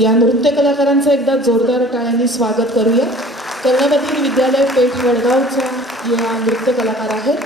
या नृत्य कलाकारांचं एकदा जोरदार टाळ्यांनी स्वागत करूया. कर्णबधिर विद्यालय पेठ वडगावच्या या नृत्य कलाकार आहेत.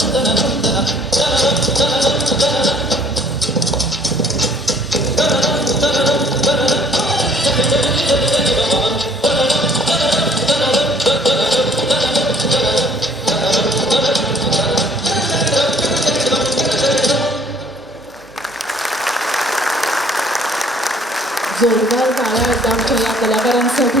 जोरदार टाळ्या एकदा आमच्या या कलाकारांसाठी.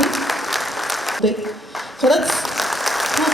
ते खरंच खूप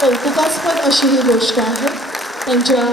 कौतुकास्पद अशी ही गोष्ट आहे. त्यांच्या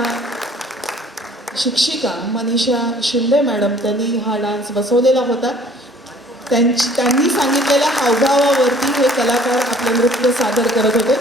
शिक्षिका मनीषा शिंदे मॅडम त्यांनी हा डान्स बसवलेला होता. त्यांनी सांगितलेल्या हावभावावरती हे कलाकार आपले नृत्य सादर करत होते.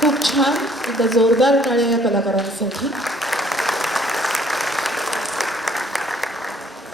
खूप छान. एकदा जोरदार टाळ्या या कलाकारांसाठी.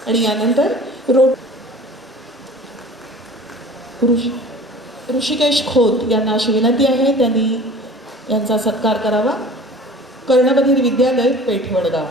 आणि यानंतर ऋषिकेश खोत यांना अशी विनंती आहे त्यांनी यांचा सत्कार करावा. कर्णबधीर विद्यालय पेठ वडगाव.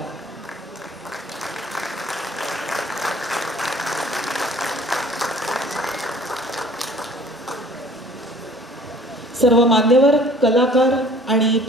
सर्व मान्यवर कलाकार आणि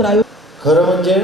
खरं म्हणजे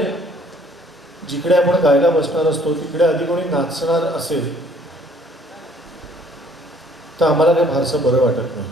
जिकडे आपण गायला बसणार असतो तिकडे आधी कोणी नाचणार असेल तर आम्हाला काही फारसं बरं वाटत नाही.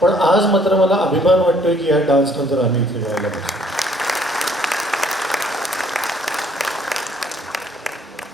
पण आज मात्र मला अभिमान वाटतोय की या डान्स नंतर आम्ही इथे गायला बसतो.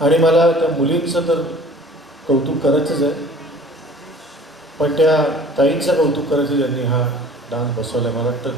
आणि मला त्या मुलींचं तर कौतुक करायचंच आहे, पण त्या ताईंचं कौतुक करायचं ज्यांनी हा डान्स बसवला. मला वाटतं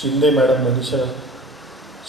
शिंदे मॅडम, मनीषा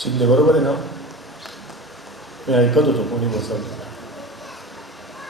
शिंदे बरोबर आहे ना, मी ऐकत होतो कोणी बसवलं.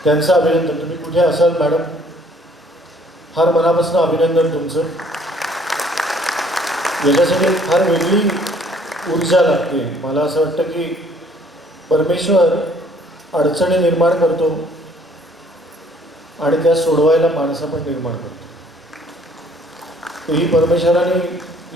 त्यांचं अभिनंदन. तुम्ही कुठे असाल मॅडम, फार मनापासून अभिनंदन तुमचं. याच्यासाठी फार वेगळी ऊर्जा लागते. मला असं वाटतं की परमेश्वर अडचणी निर्माण करतो आणि त्या सोडवायला माणसं पण निर्माण करतो. ही परमेश्वराने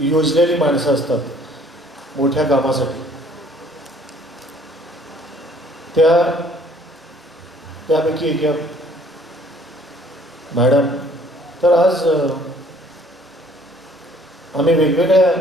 योजलेली माणसं असतात मोठ्या कामासाठी. त्यापैकी एक मॅडम. तर आज आम्ही वेगवेगळ्या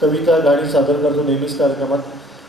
कविता गाणी सादर करतो नेहमीच कार्यक्रमात.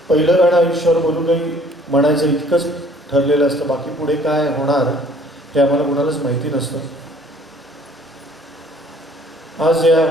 पहिलं गाणं आयुष्यावर बोलू काही म्हणायचं इतकंच ठरलेलं असतं. बाकी पुढे काय होणार हे आम्हाला कोणालाच माहिती नसतं. आज या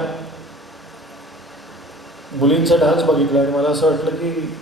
मुलींचा डान्स बघितला आणि मला असं वाटलं की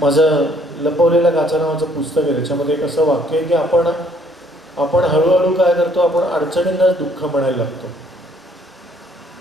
माझं लपवलेला काचा नावाचं पुस्तक आहे, त्याच्यामध्ये एक असं वाक्य आहे की आपण हळूहळू काय करतो, आपण अडचणींनाच दुःख म्हणायला लागतो.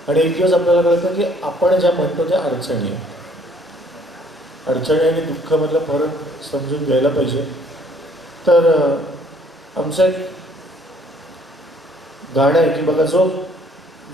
आणि एक दिवस आपल्याला कळतं की आपण ज्या म्हणतो त्या अडचणी आहेत. अडचणी आणि दुःखामधला फरक समजून घ्यायला पाहिजे. तर आमचं एक गाणं आहे की बघा,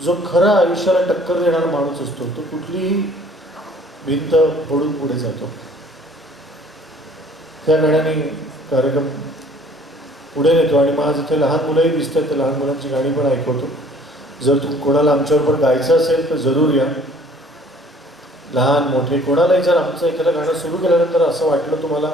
जो खरा आयुष्याला टक्कर देणारा माणूस असतो तो कुठलीही भिंत फोडून पुढे जातो. त्या गाण्याने कार्यक्रम पुढे नेतो. आणि मग आज इथे लहान मुलंही दिसतात, तर लहान मुलांची गाणी पण ऐकवतो. जर कोणाला आमच्याबरोबर गायचं असेल तर जरूर या. लहान मोठे कोणालाही जर आमचं एखादं गाणं सुरू केल्यानंतर असं वाटलं तुम्हाला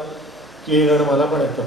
की हे गाणं मला पण येतं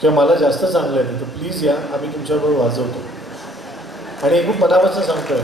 किंवा मला जास्त चांगलं येतं, तर प्लीज या, आम्ही तुमच्याबरोबर वाजवतो. आणि खूप मनापासून सांगतोय,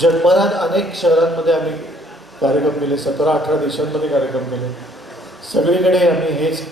जगभरात अनेक शहरांमध्ये आम्ही कार्यक्रम केले, 17-18 देशांमध्ये कार्यक्रम केले. सगळीकडे आम्ही हेच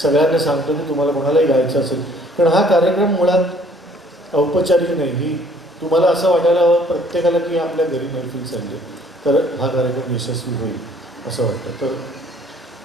सगळ्यांना सांगतो की तुम्हाला कोणालाही गायचं असेल, कारण हा कार्यक्रम मुळात औपचारिक नाही. ही तुम्हाला असं वाटायला हवं प्रत्येकाला की आपल्या घरी मैफिल चालली, तर हा कार्यक्रम यशस्वी होईल असं वाटतं. तर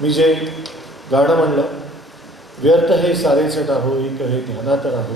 मी जे गाणं म्हणलं, व्यर्थ हे सारेच राहो, एक हे ध्यानात राहो,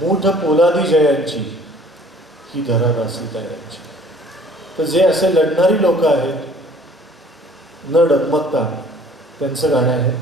मूठ पोलादी जयांची ही धरा दासी तयांची. तर जे असे लढणारी लोक आहेत न डगमगता, त्यांचं गाणं आहे.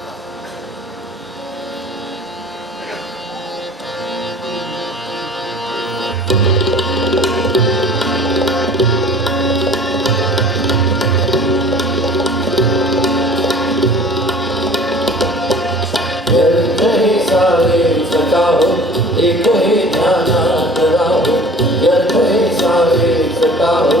एक हे ध्यानात राहो, व्यर्थ हे सारेच टाहो,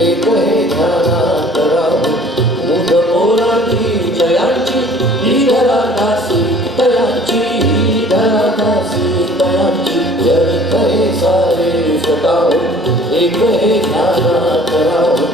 एक हे ध्यानात राहो, मूढ पोलादी जयांची ही धरा दासी तयांची, ही धरा दासी तयांची, व्यर्थ हे सारेच टाहो, एक हे ध्यानात राहू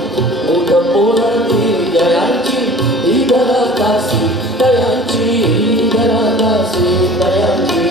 मूढ पोलादी जयांची ही धरा दासी दयांची ही धरा दासी दयांची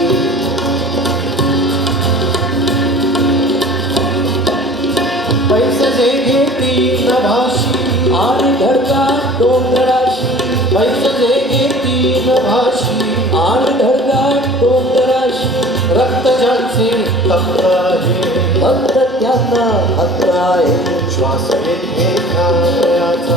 पैसे जे घेती नभाशी आणि धडका डोंगराशी पैसे जे घेती नभाशी आणि धडका डोंगराशी रक्त ज्यांचे तप्त आहे फक्त त्यांना हक्क आहे श्वास घेते हृदयाचा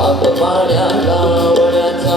आग पाण्या लावण्याचा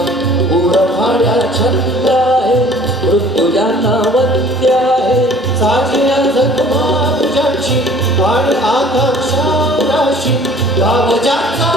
उडभाड्या छंद आहे मृत्यू ज्यांना वंद्य आहे साजिया जखमा तुझ्याची आणि आकांक्षा राशी गाव ज्याचा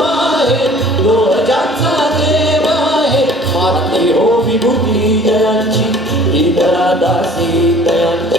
आहे लोह ज्याचा देव आहे माती हो विभूती जयांची ही धरा दासी दयांची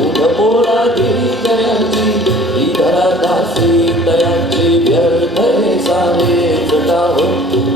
उठ पोलादी जयांची ही धरा दासी दयांची व्यर्थ हे सारे जटाहो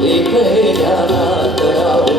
एक हे ध्यानात राहो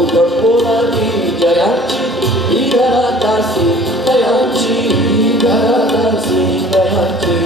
उठ पोलादी जयांची ही धरा दासी दयांची ही धरा दासी दयांची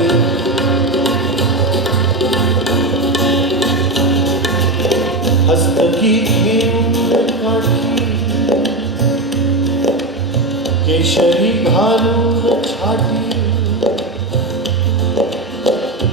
हस्तकी घेऊन काठी केशरी घालून छाटी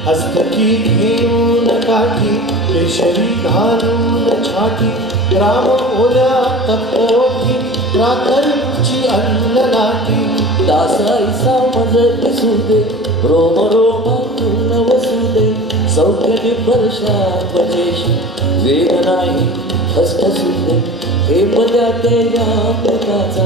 हस्तकी घेऊन काठी केशरी घालून छाटी राम ओल्या तत्वोठी राखरीची अन्नदाटी दासाईसा मज दिसू दे रोम रोमातून वसू दे सौख्य निबर्षा त्वचेशी वेग नाही ठसठसू दे हे पद्या तेजा मृताचा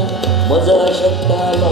मजा शक्ताला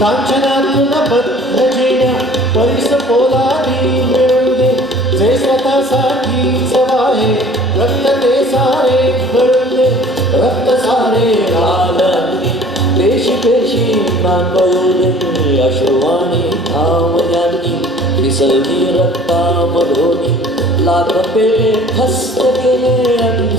कांचनातून बद्ध जिण्या परिस पोलादी मिळू दे जे स्वतःसाठीच वाहे रक्त ते सारे गळू दे रक्त सारे लाल अग्नी पेशी पेशी नांगळू दे अश्रुवाणी धाम ज्यांनी विसरली रक्तामधोनी लाख पेले फस्त केले आणि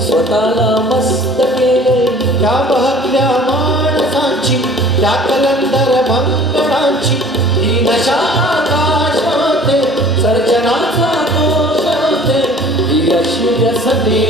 स्वतःला मस्त केले त्या बहकल्या माणसांची त्या कलंदर भंगणांची ही नशा आकाश होते सर्जनाचा दोष होते ही अशी व्यसने